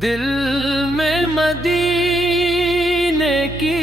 दिल में मदीने की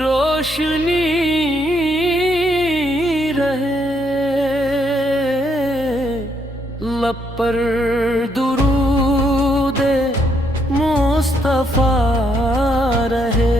रोशनी रहे, लब पर दुरूद मुस्तफा रहे।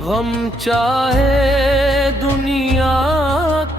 गम चाहे दुनिया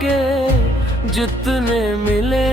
के जितने मिले,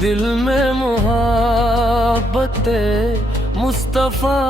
दिल में मोहब्बत मुस्तफा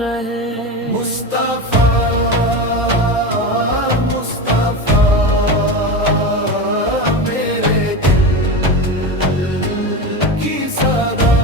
रहे। मुस्तफा मुस्तफा मेरे दिल की सदा।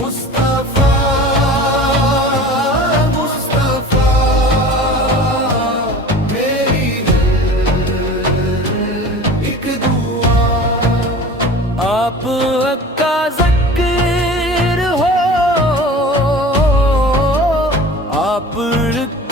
मुस्तफा आप का ज़िक्र हो, आप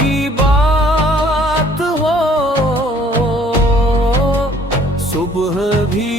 की बात हो, सुबह भी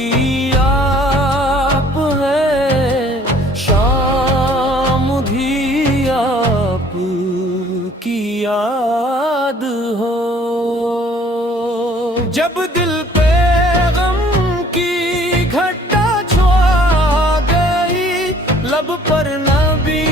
आप है, शाम भी आप की याद हो। जब दिल पे लब पर नबी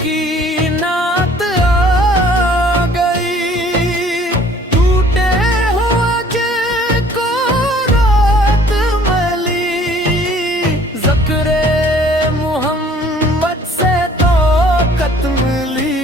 की नात आ गई, टूटे हुए को रात मिली, ज़िक्रे मोहम्मद से ताकत मिली।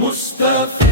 मुस्तफा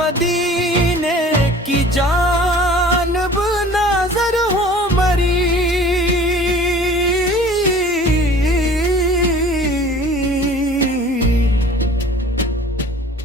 मदीने की जानब नजर हो मरी,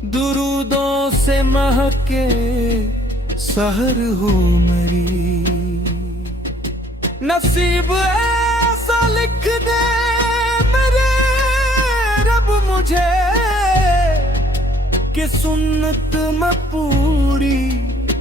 दुरूदों से महके सहर हो मरी। नसीब ऐसा लिख दे मेरे रब मुझे कि सुन्नत में पूरी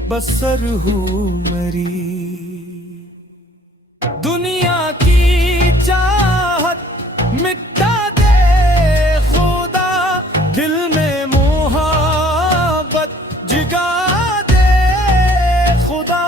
बसर हो मरी। दुनिया की चाहत मिटा दे खुदा, दिल में मोहब्बत जगा दे खुदा।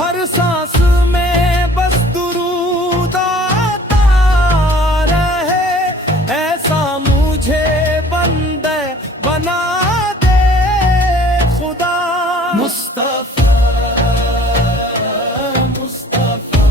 हर सांस में बस दुरूद आता रहे, ऐसा मुझे बंदे बना मुस्तफा मुस्तफा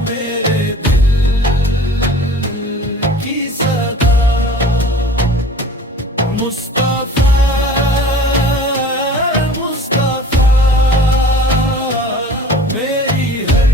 मेरे दिल की सदा। मुस्तफा मुस्तफा मेरी हर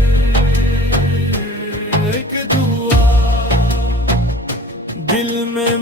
एक दुआ, दिल में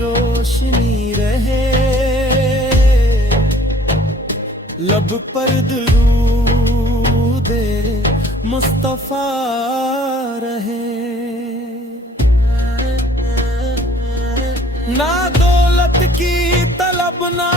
रोशनी रहे, लब पर दुरूद मुस्तफा रहे। ना दौलत की तलब ना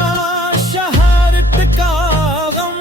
शहरत का गम,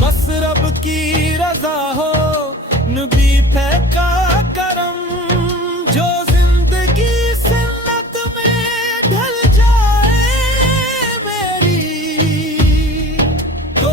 बस रब की रजा हो नबी फेंका करम। जो जिंदगी सिन्नत में ढल जाए मेरी, तो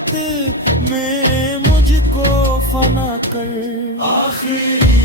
खिदमत में मुझको फना कर। आखिरी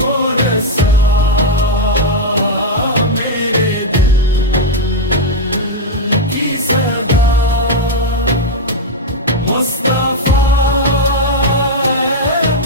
को रसा मेरे दिल की सदा, मुस्तफा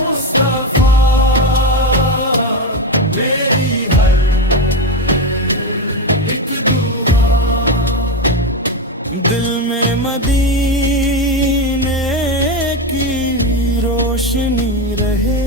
मुस्तफा मेरी हर एक दुआ। दिल में मदीने की रोशनी रहे,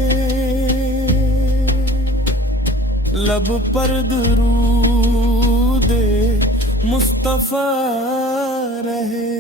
लब पर दुरूदे मुस्तफा रहे।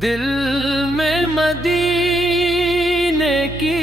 दिल में मदीने की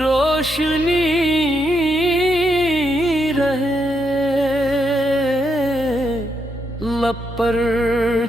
रोशनी रहे, लब पर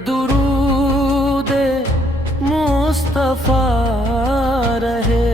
दुरूदे मुस्तफा रहे।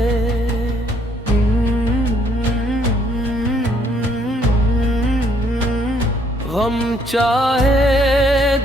गम चाहे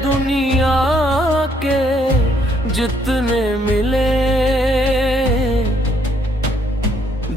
दुनिया के जितने मिले,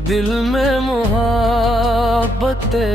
दिल में मुहब्बते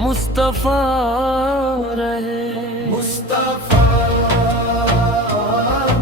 मुस्तफा रहे। मुस्तफा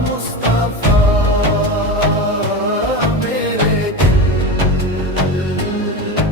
मुस्तफा मेरे दिल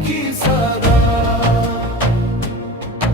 की सदा,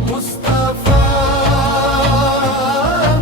मुस्तफा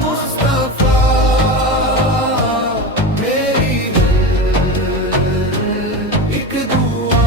मुस्तफा मेरी एक दुआ।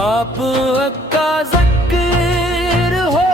आप का ज़िक्र हो,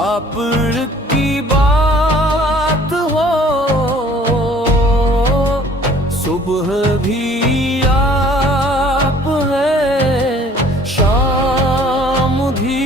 आप की बात हो, सुबह भी आप है, शाम भी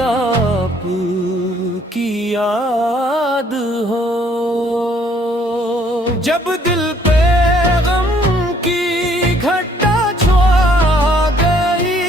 आप की याद हो। जब दिल पे गम की घटा छा गई,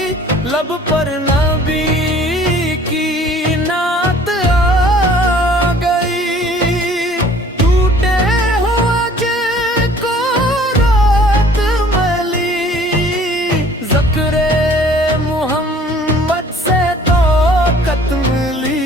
लब पर नबी की नात आ गई। टूटे हुए को रात मिली, ज़िक्रे मुहम्मद से तौक़त मिली।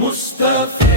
मुस्तफा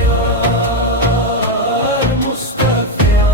मुस्तफा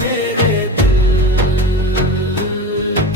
मेरे दिल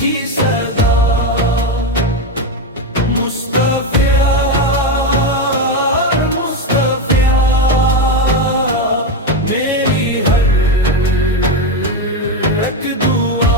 की सदा, मुस्तफा मुस्तफा मेरी हर एक दुआ।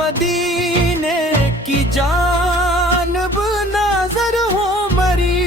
मदीने की जानब नजर हो मरी,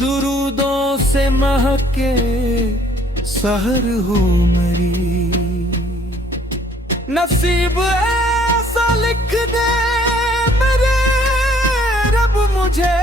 दुरूदों से महके सहर हो मरी। नसीब ऐसा लिख दे मेरे रब मुझे,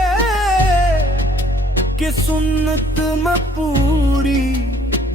कि सुन्नत में पूरी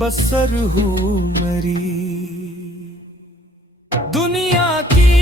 बसर हो मरी। दुनिया की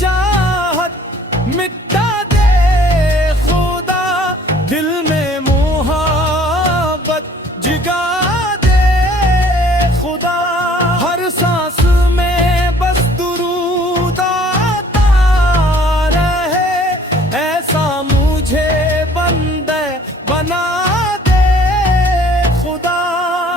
चाहत मिटा दे खुदा, दिल में मोहब्बत जगा दे खुदा। हर सांस में बस दुरूद आता रहे, ऐसा मुझे बंदे बना दे खुदा।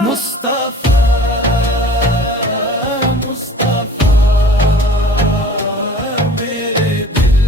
मुस्तफा मुस्तफा मेरे दिल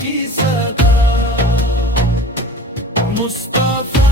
की सदा, मुस्तफा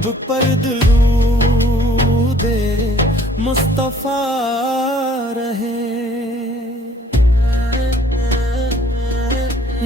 लब पर दुरूदे मुस्तफा रहे।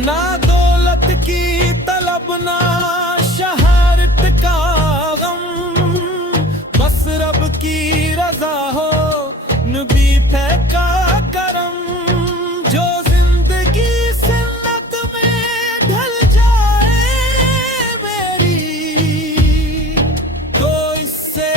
ना दौलत की तलब ना शहारत का गम, बस रब की रजा हो नबी पे का करम। जो जिंदगी सुन्नत में ढल जाए मेरी, तो इससे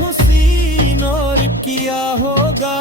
हुसीन और किया होगा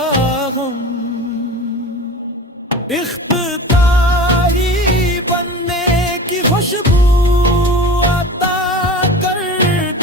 हम। इख्तितारी बनने की खुशबू आता कर,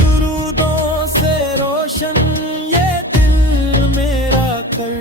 दुरूदों से रोशन ये दिल मेरा कर।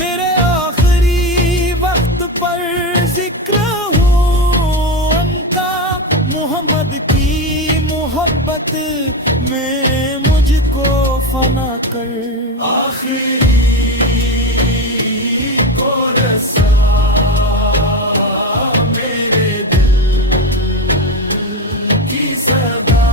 मेरे आखिरी वक्त पर जिक्र हो उनका, मोहम्मद की मोहब्बत में मुझको फना कर। आखिरी कोरसा मेरे दिल की सदा,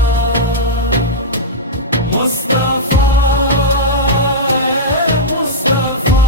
मुस्तफा मुस्तफा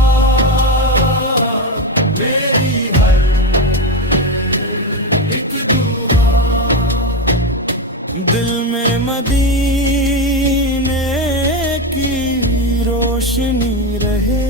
मेरी हर एक दुआ। दिल में मदीने की रोशनी रहे,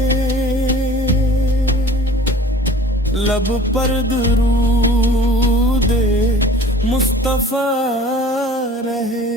लब पर दुरूदे मुस्तफा रहे।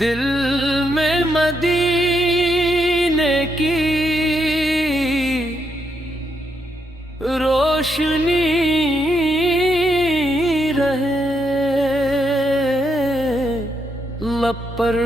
दिल में मदीने की रोशनी रहे, लब पर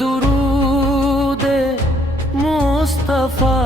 दुरूदे मुस्तफा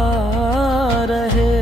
रहे।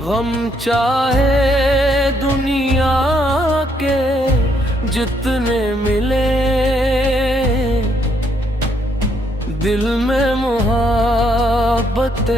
गम चाहे दुनिया के जितने मिले, दिल में मोहब्बत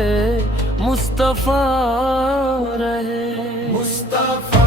मुस्तफा रहे। मुस्तफा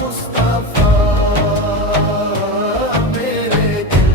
मुस्तफा मेरे दिल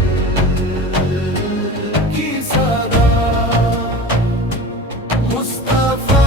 की सदा, मुस्तफा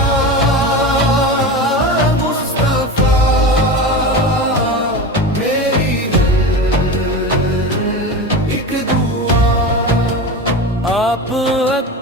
आप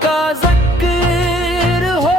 का ज़िक्र हो,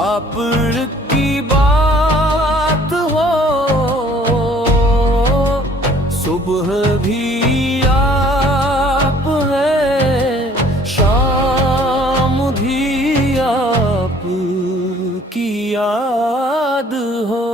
आप की बात हो, सुबह भी आप है, शाम भी आप की याद हो।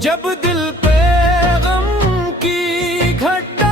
जब दिल पे गम की घटा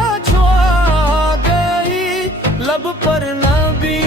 लब पर नबी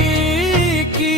की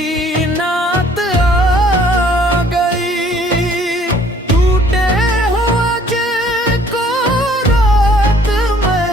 नात आ गई, टूटे हुए को रात में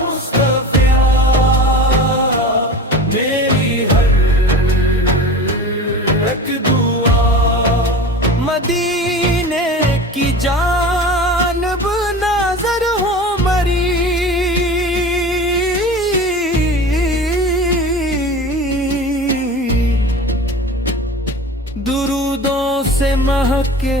महके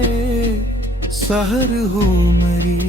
सहर हो मेरी।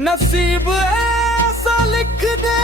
नसीब ऐसा लिख दे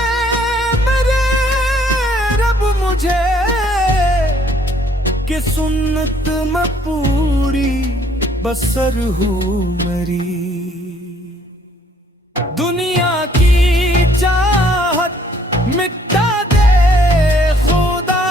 मेरे रब मुझे कि सुन्नत में पूरी बसर हो मेरी। दुनिया की चाहत मिटा दे खुदा,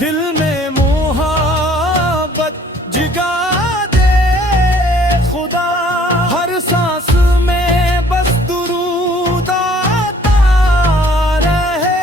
दिल में मोहब्बत जगा दे खुदा। हर सांस में बस दुरूद आता रहे,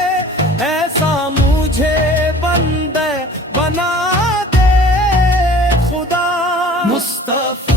ऐसा मुझे बंदे बना दे खुदा। मुस्तफा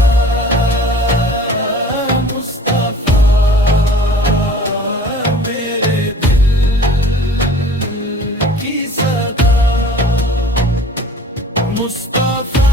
मुस्तफा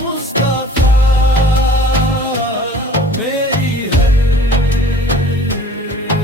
मुस्तफा मेरी हर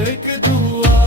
एक दुआ।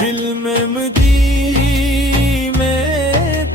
दिल में मदीने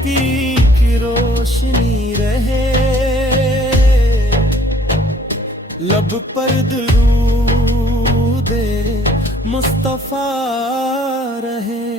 की रोशनी रहे, लब पर दुरूदे मुस्तफा रहे।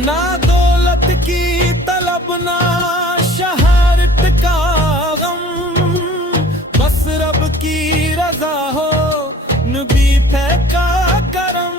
ना दौलत की तलब ना शहरत का गम, बस रब की रजा हो नबी पे का करम।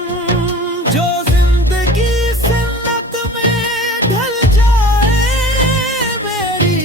जो जिंदगी सिन्नत में ढल जाए मेरी,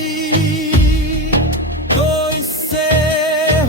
तो इससे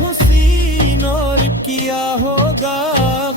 हुसीन और किया होगा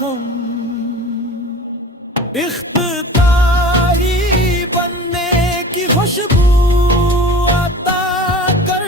हम। खुशबू आता कर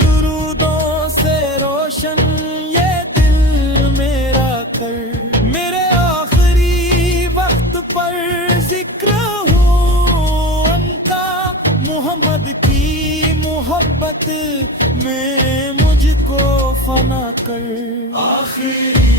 दुरूदों से रोशन ये दिल मेरा कर। मेरे आखिरी वक्त पर जिक्र हो उनका, मोहम्मद की मोहब्बत में मुझको फना कर। आखिरी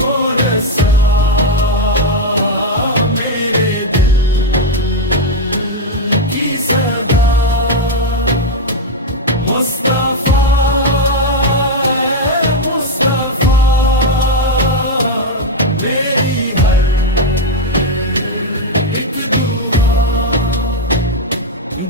को रसा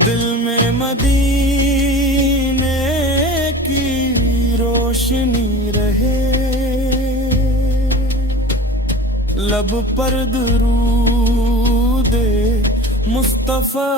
दिल में मदीने की रोशनी रहे, लब पर दुरूदे मुस्तफा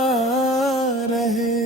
रहे।